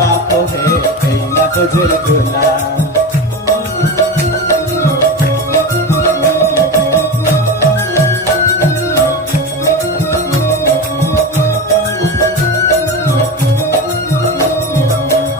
মাখো হে এই না ব্রজের ধুলা।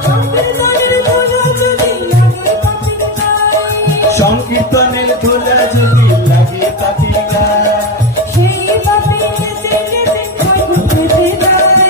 সংকীর্তনের ধুলা যদি লাগে পাখির গায়ে। সংকীর্তনের ধুলা যদি লাগে পাখি গায়। সেই পাপি নেচে নেচে বৈকুণ্ঠে যায়।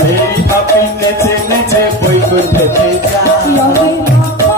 সেই পাপি নেচে নেচে বৈকুণ্ঠে যায়। অঙ্গে মাখো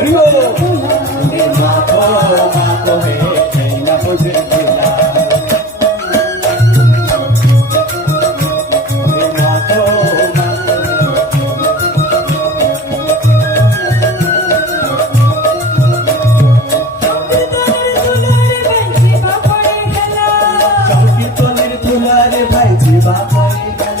কোথায় যে বা হয়ে গেল,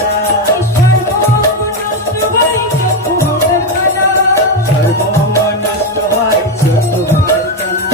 সর্বঙ্গ নষ্ট হয় চক্ষু হবার কালা। সর্বঙ্গ নষ্ট হয় চক্ষু হবার কালা।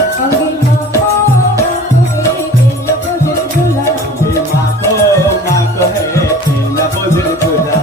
অঙ্গে মাখো মাখো হে তেল ভোজের ঝোলা।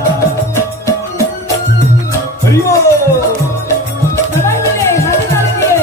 সবাই মিলে হাতে তালি দিয়ে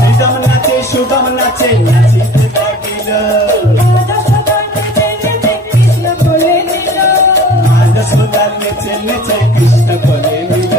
সুদম নাচে সুদাম নাচে নাচিতে লাগিল, রাজা সদাই নেচে নেচে কৃষ্ণ কোলে নিল। রাজা সুদা নেচে নেচে কৃষ্ণ কোলে নিল।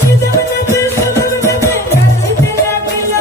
সুদম নাচে নাচিতে লাগিল।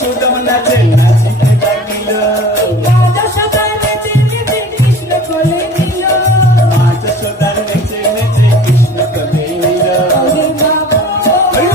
সুদাম নাচে নাচিতে লাগিল, রাজা সদাই নেচে নেচে কৃষ্ণ কোলে নিল। রাজা সুদা নেচে নেচে কৃষ্ণ কোলে নিল। অঙ্গে মাখো তেল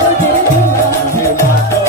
ভোজের ঝোলা। অঙ্গে মাখো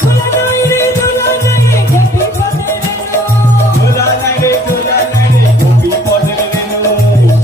ধুলা নাই রে ধুলা নাই গোপী পদের রেণু। ধুলা নাই রে ধুলা নাই রে গোপী পদের রেণু।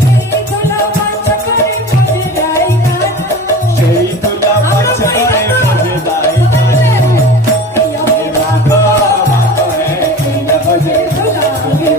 সেই ধুলা বাছা করে ভোজে রাই গান। সেই ধুলা বাছা করে ভোজে দাই গান। মাখো মাখো হে কৃষ্ণ ভোজে ধুলা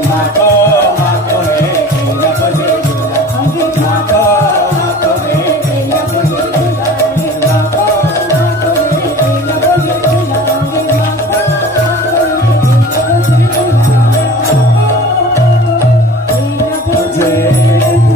মাখো মাখো হে কৃষ্ণ ভোজে মাখো মাখো হে কৃষ্ণ ভোজে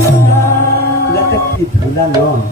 ধুলাটা কি ধুলা নয়?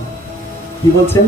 কি বলছেন?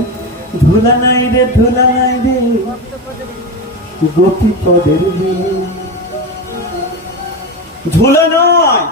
ধুলা নাই রে ধুলা নাই রে গোপী পদের রেণু। ধুলা নয়,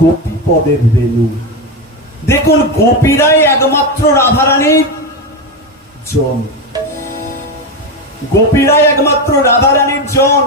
গোপী পদের রেণু। দেখুন, গোপীরাই একমাত্র রাধারানীর জন। গোপীরাই একমাত্র রাধারানীর জন।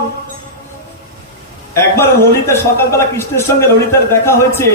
একবার ললিতা সকালবেলা কৃষ্ণের সঙ্গে ললিতার দেখা হয়েছে।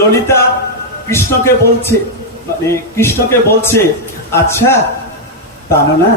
ললিতা কৃষ্ণকে বলছে, মানে কৃষ্ণকে বলছে, আচ্ছা তানো না,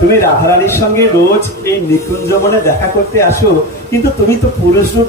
তুমি রাধারানীর সঙ্গে রোজ এই নিকুঞ্জবনে দেখা করতে আসো, কিন্তু তুমি তো পুরুষ রূপ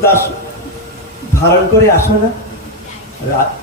ধারণ করে আসো না।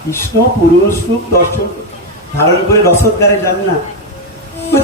কৃষ্ণ পুরুষ রূপ দর্শন ধারণ করে রসদগারে যান না,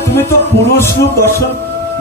তুমি তো পুরুষ রূপ দর্শন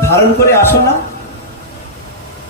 ধারণ করে আসো না।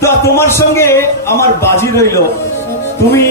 তো তোমার সঙ্গে আমার বাজি রইল, তুমি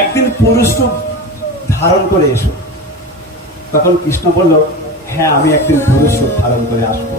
একদিন পুরুষ রূপ ধারণ করে এসো। তখন কৃষ্ণ বলল, হ্যাঁ আমি একদিন পুরুষ রূপ ধারণ করে আসবো।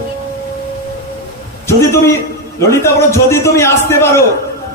যদি তুমি, ললিতা বলো, যদি তুমি আসতে পারো।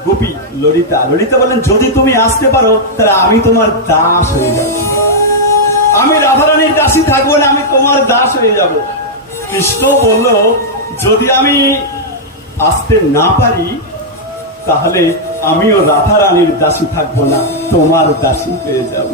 গোপী ললিতা বলেন, যদি তুমি আসতে পারো তাহলে আমি তোমার দাস হয়ে যাব। আমি রাধারানীর দাসী থাকবো না, আমি তোমার দাস হয়ে যাব। কৃষ্ণ বলল, যদি আমি আসতে না পারি তাহলে আমিও রাধারানীর দাসী থাকবো না, তোমার দাসী হয়ে যাব।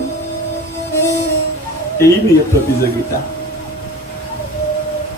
এই নিয়ে প্রতিযোগিতা।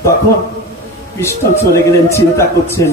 তখন কৃষ্ণ চলে গেলেন, চিন্তা করছেন।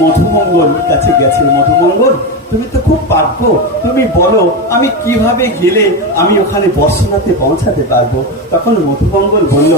মধুমঙ্গল কাছে গেছেন, মধুমঙ্গল তুমি তো খুব পারবো, তুমি বলো আমি কিভাবে গেলে আমি ওখানে বর্ষনাতে পৌঁছাতে পারবো। তখন মধুমঙ্গল বলল,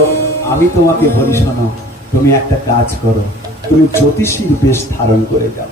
আমি তোমাকে বলি শোনো, তুমি একটা কাজ করো, তুমি জ্যোতিষীর বেশ ধারণ করে যাও।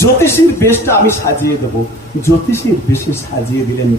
জ্যোতিষীর বেশটা আমি সাজিয়ে দেবো। জ্যোতিষীর বেশে সাজিয়ে দিলেন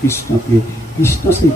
কৃষ্ণকে। কৃষ্ণ সেই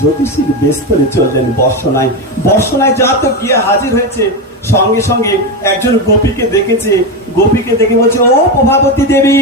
জ্যোতিষীর বেশ করে চললেন বর্ষনায়। বর্ষনায় যা তো গিয়ে হাজির হয়েছে, সঙ্গে সঙ্গে একজন গোপীকে দেখেছে। গোপীকে দেখে বলছে, ও প্রভাবতী দেবী।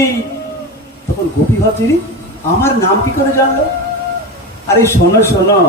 তখন গোপী ভাবছি, আমার নাম কি করে জানলো? আরে শোনো শোনো,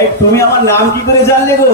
এই তুমি আমার নাম কি করে জানলে গো?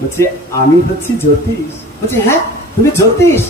বলছে, আমি হচ্ছি জ্যোতিষ। বলছে, হ্যাঁ তুমি জ্যোতিষ,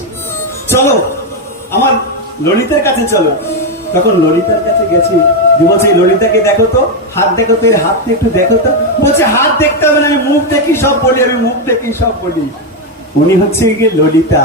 চলো আমার ললিতার কাছে চলো। তখন ললিতার কাছে গেছি। বলছে, ললিতাকে দেখো তো, হাত দেখো তো, এর হাতটা একটু দেখো তো। বলছে, হাত দেখতে হবে না, আমি মুখ দেখি সব বলি, আমি মুখ দেখি সব বলি। উনি হচ্ছে গিয়ে ললিতা,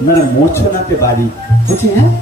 ওনার মোছনাতে বাড়ি। বলছি, হ্যাঁ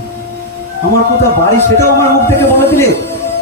আমার কোথাও বাড়ি সেটাও আমার মুখ থেকে বলে দিলে?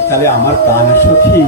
তাহলে আমার প্রাণ সখী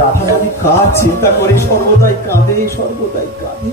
রাধারানী কার চিন্তা করে সর্বদাই কাঁদে, সর্বদাই কাঁদে।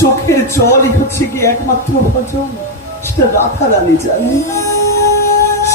চোখের জলই হচ্ছে কি একমাত্র ভজন, সেটা রাধা রানী জানে।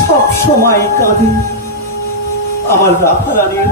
সব সময় কাঁদে। আমার রাধা রানীর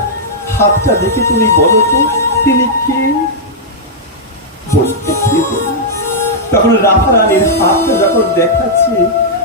হাতটা দেখে তুমি বলো তো তিনি কে? বলতে কে বলি? তখন রাধা রানীর হাতটা যখন দেখাচ্ছে,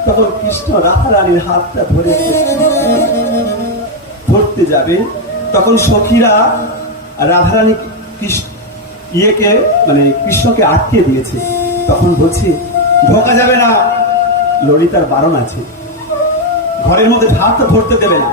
তখন কৃষ্ণ রাধা রানীর হাতটা ধরতে যাবে, তখন সখীরা রাধা রানী কৃষ্ণকে আটকে দিয়েছে। তখন বলছে ঢোকা যাবে না, ললিতার বারণ আছে, ঘরের মধ্যে হাতটা ধরতে দেবে না।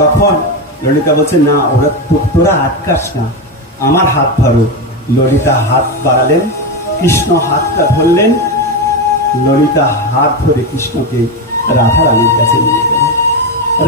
তখন ললিতা বলছে না, তোরা আটকাস না, আমার হাত ধরো। ললিতা হাত বাড়ালেন, কৃষ্ণ হাতটা ধরলেন, ললিতা হাত ধরে কৃষ্ণকে রাধা রানীর কাছে নিয়ে গেলেন।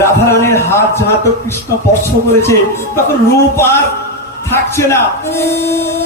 রাধা রানীর হাত যাহা তো কৃষ্ণ স্পর্শ করেছে, তখন রূপ আর থাকছে না,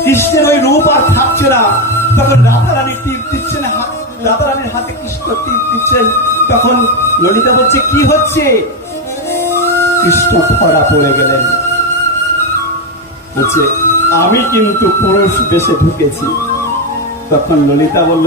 কৃষ্ণের ওই রূপ আর থাকছে না। তখন রাধা রানী তীর দিচ্ছেন, রাধা রানীর হাতে কৃষ্ণ তীর দিচ্ছেন। তখন ললিতা বলছে কি হচ্ছে? কৃষ্ণ ধরা পড়ে গেলেন, বলছে আমি কিন্তু পুরুষ বেশে ঢুকেছি। তখন ললিতা বলল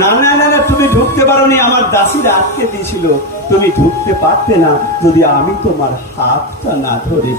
না না না না, তুমি ঢুকতে পারোনি, আমার দাসীরা আটকে দিয়েছিল, তুমি ঢুকতে পারতে না যদি আমি তোমার হাতটা না ধরে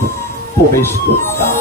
প্রবেশ করতাম।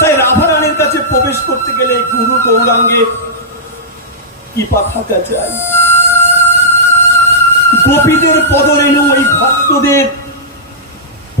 তাই রাধা রানীর কাছে প্রবেশ করতে গেলে গুরু গৌরাঙ্গের কৃপা থাকা যায়। গোপীদের পদরেণু, এই ভক্তদের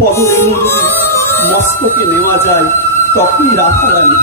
পদরেণু যদি মস্তকে নেওয়া যায়, তখনই রাধা রানী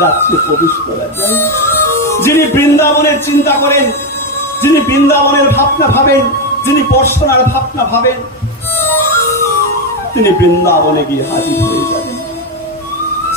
রাত্রে প্রবেশ করা যায়। যিনি বৃন্দাবনের চিন্তা করেন, যিনি বৃন্দাবনের ভাবনা ভাবেন, যিনি বর্ষণার ভাবনা ভাবেন, তিনি বৃন্দাবনে গিয়ে হাজির হয়ে যাবেন।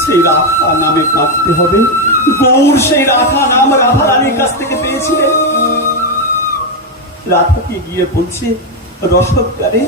সেই রাধা নামে কাঁদতে হবে। গৌর সেই রাধা নাম রাধা রানীর কাছ থেকে পেয়েছিলেন। রাধাকে গিয়ে বলছে রসদকারে,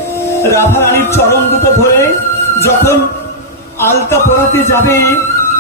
রাধা রানীর চরণ দুটো ধরে যখন আলতা পরাতে যাবে,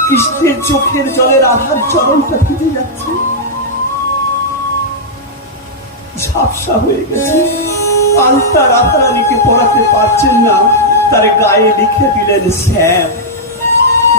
কৃষ্ণের চোখের জলে রাধার চরণটা ভিজে যাচ্ছে, ঝাপসা হয়ে গেছে। আলতা রাধা রানীকে পরাতে পারছেন না, তার গায়ে লিখে দিলেন শ্যাম।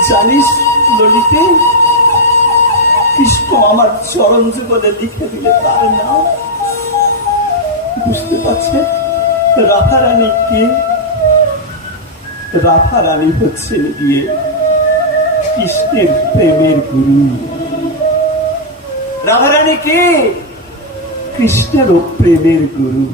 জানিস ললিতে, কৃষ্ণ আমার চরণ যুগলে লিখে দিলে তার নাম। বুঝতে পারছে রাধা রানী কে? রাধা রানী হচ্ছেন গিয়ে কৃষ্ণের প্রেমের গুরু। রাধা রানী কে? কৃষ্ণের প্রেমের গুরু।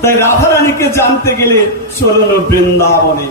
তাই রাধা রানীকে জানতে গেলে চলুন বৃন্দাবনে।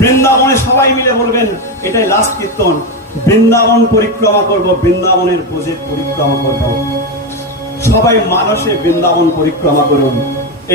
বৃন্দাবনে সবাই মিলে বলবেন এটাই লাস্ট কীর্তন, বৃন্দাবন পরিক্রমা করব, বৃন্দাবনের বোঝের পরিক্রমা করব। সবাই মানসে বৃন্দাবন পরিক্রমা করুন।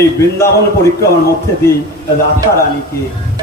এই বৃন্দাবন পরিক্রমার মধ্যে দিয়ে রাধা রানীকে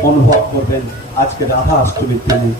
অনুভব করবেন। আজকে রাধা অষ্টমীর দিনে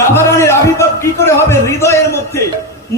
রাধা রানীর আবির্ভাব কি করে হবে? হৃদয়ের মধ্যে,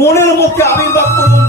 মনের মধ্যে আবির্ভাব করুন।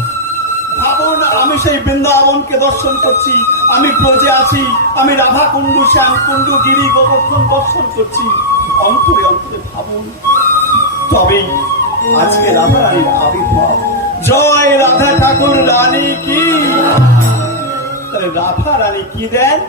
ভাবুন আমি সেই বৃন্দাবনকে দর্শন করছি, আমি ব্রজে আছি, আমি রাধা কুণ্ডু, শ্যাম কুণ্ডু, গিরি গোবর্ধন দর্শন করছি। অন্তরে অন্তরে ভাবুন, তবেই আজকে রাধা রানীর আবির্ভাব। জয় রাধা ঠাকুর রানী কি। রাধা রানী কি দেন?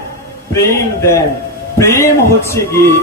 প্রেম দেন। প্রেম হচ্ছে গিয়ে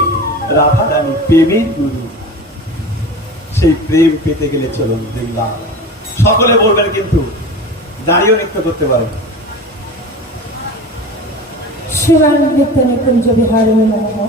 রাধা রানী প্রেমের গুরু। সেই প্রেম পেতে গেলে চলুন দেখলাম। সকলে বলবেন কিন্তু, দাঁড়িয়েও নৃত্য করতে পারেন। शिवाय नित्य निकुंज बिहारी में नमः।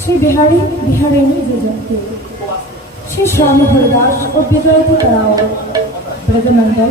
श्री बिहारी बिहारी में जो जानते, श्री स्वामी हरिदास और विजय कराओ ब्रजमंडल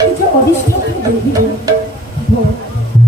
की जो अधिष्ठात्री देवी है, वो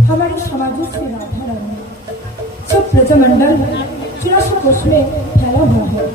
हमारे समाज से राधा रानी। जो ब्रजमंडल 84 कोष में फैला हुआ है,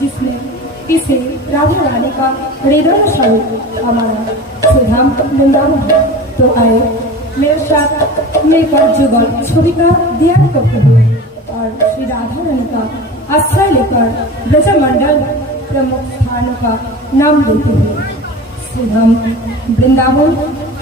जिसमें इसे राधा रानी का हृदय स्वरूप हमारा श्रीधाम वृंदावन है। तो आए मेरे साथ मिलकर जुगल छवि का ध्यान करते हुए और श्री राधा रानी का आश्रय लेकर ब्रजमंडल प्रमुख स्थानों का नाम लेते हुए श्रीधाम वृंदावन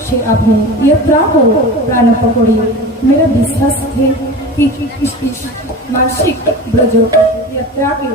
से अपनी यात्रा को प्रारंभ करिए। मेरा विश्वास है कि इस मानसिक ब्रज यात्रा के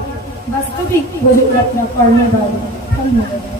वास्तविक ब्रज यात्रा करने वाले फल मिलेगा।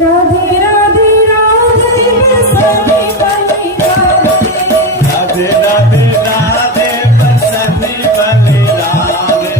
राधे राधे राधे बरसाने वाली राधे, राधे राधे राधे बरसाने वाली राधे,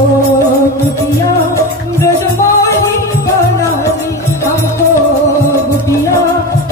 हमको कुटिया ब्रजमोही बना दी, हमको कुटिया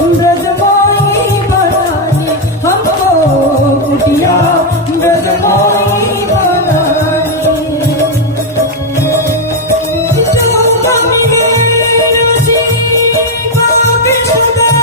ब्रजमोही बना दी, हमको कुटिया ब्रजमोही बना दी। जो कमिले नसीब बिछुदा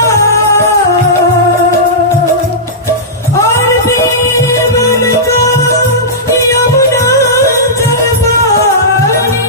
और बीर बनका यमुना जल पानी,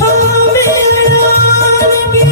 हम मिलान की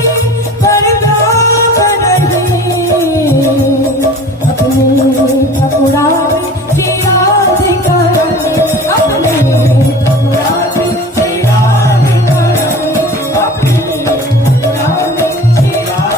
परगाह नहीं, अपने ठकुरा चिराग करानी, अपने ठकुरा चिराग करानी, अपने ठकुरा चिराग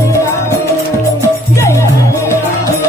करानी। जय राधे राधे,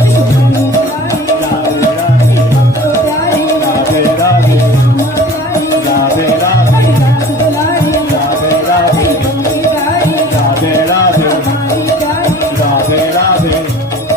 विष्णु प्यारी, राधे राधे भक्तो प्यारी, राधे राधे रामा प्यारी, राधे राधे हरिदास दुलारी, राधे राधे गंगी प्यारी, राधे राधे हमारी प्यारी राधे राधे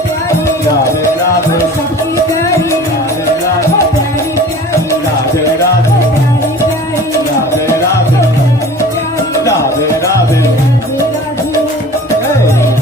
प्यारी, राधे राधे सबकी प्यारी, राधे राधे हो प्यारी प्यारी, राधे राधे प्यारी प्यारी, राधे राधे प्यारी राधे राधे राधे राधे।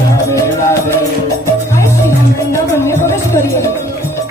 राधे राधे आए श्री राम वृंदावन में प्रवेश करिए,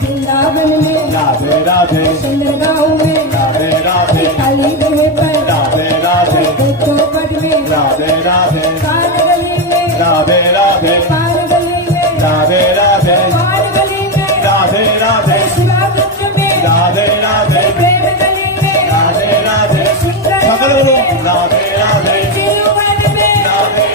वृंदावन में राधे राधे चंद्रगांव में राधे राधे काली गए पर राधे राधे चौपट में राधे राधे पान गली में राधे राधे पान गली में राधे राधे पान गली में राधे राधे शिवागंज में राधे राधे प्रेम गली में राधे राधे सकल गुरु राधे राधे तिरुवन में राधे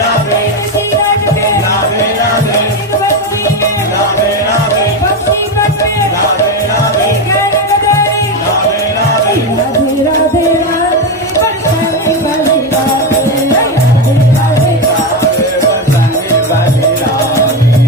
राधे ऋषिगढ़ में राधे राधे तिरुपति में राधे राधे बक्सीपत में राधे राधे गैरगदरी राधे राधे राधे राधे राधे बरसाने वाली राधे राधे राधे राधे बरसाने वाली राधे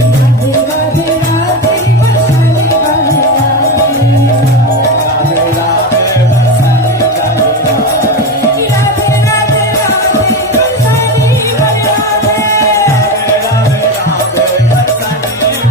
राधे राधे राधे बरसाने वाली राधे राधे राधे बरसाने वाली राधे राधे राधे राधे बरसाने वाली राधे राधे राधे बरसाने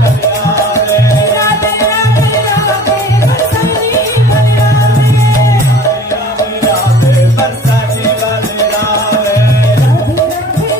वाली राधे राधे राधे राधे बरसाने वाली राधे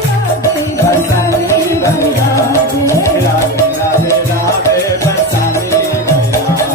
राधे बरसाने वाली राधे राधे राधे राधे बरसाने वाली राधे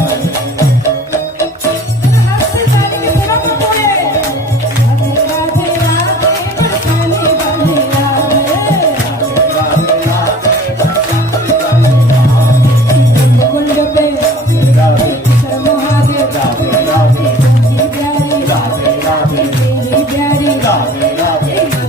हाथ से ताली के सेवा को बोले राधे राधे राधे बरसाने वाली राधे कुंड पे शर्म महादेव की प्यारी तेरी प्यारी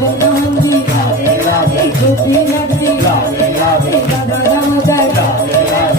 मोहन जी गोपी नाथ जी राधा दामोदर राधा राज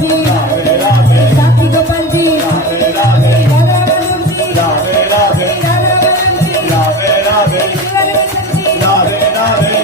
जी साथी गोपाल जी राधा वल्लभ जी राधा वल्लभ जी शिवरंजन जी राधा राम जी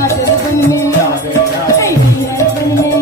आदरबन में वीरबन में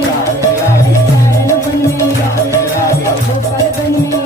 चारणबन में गोपालबन में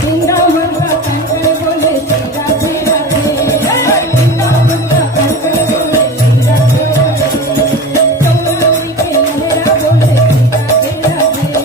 वृंदावन का कंकड़ बोले श्री राधे राधे वृंदावन का कंकड़ बोले श्री राधे राधे चौलोरी के लहरा बोले श्री राधे राधे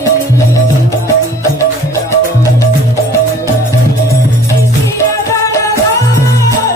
श्री राधा राधा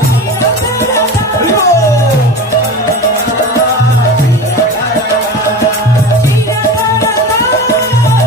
श्री राधा राधा श्री राधा राधा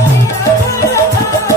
श्री राधा राधा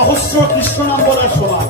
সহস্র কৃষ্ণ নাম বলার সময়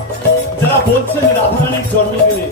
যারা বলছেন রাধারানীর জন্মদিনে,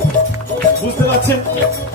বুঝতে পারছেন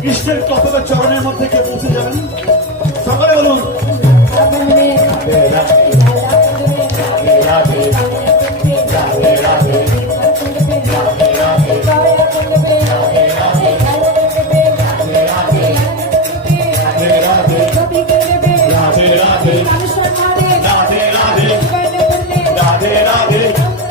কৃষ্ণের কতটা চরণের মধ্যে কে পৌঁছে যাবেন? সকালে বলুন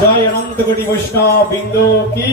জয় অনন্ত কোটি বৈষ্ণব বৃন্দ কি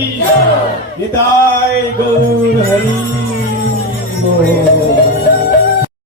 নিতাই গৌর হরি বল।